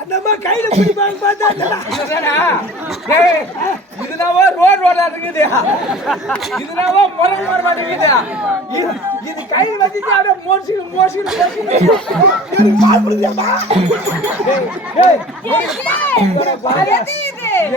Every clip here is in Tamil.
அந்த அம்மா கையில பிடிப்பாங்க பார்த்தா இதுனாவோ ரோடா இருக்குது இதுனாவோ முறை மாட்டேங்குது இது கையில் வச்சுட்டு அப்படியே மோசிக்கணும்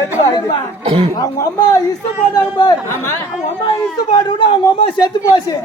அவங்க அம்மா இஷ்ட போட்டாங்க பாரு. அவங்க அம்மா இஷ்ட போட்டோம்னா அவங்க அம்மா செத்து போச்சு.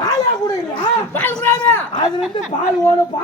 பாலா குடுங்களா? அதுல இருந்து பால் ஓடும்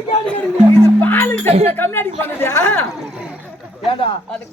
கேட்டு இது பாலுக்கு சரியா கம்மியாடி பண்ணதியா? ஏண்டா அது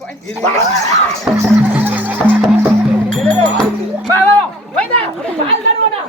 வா வா வைடா பால் தருவானா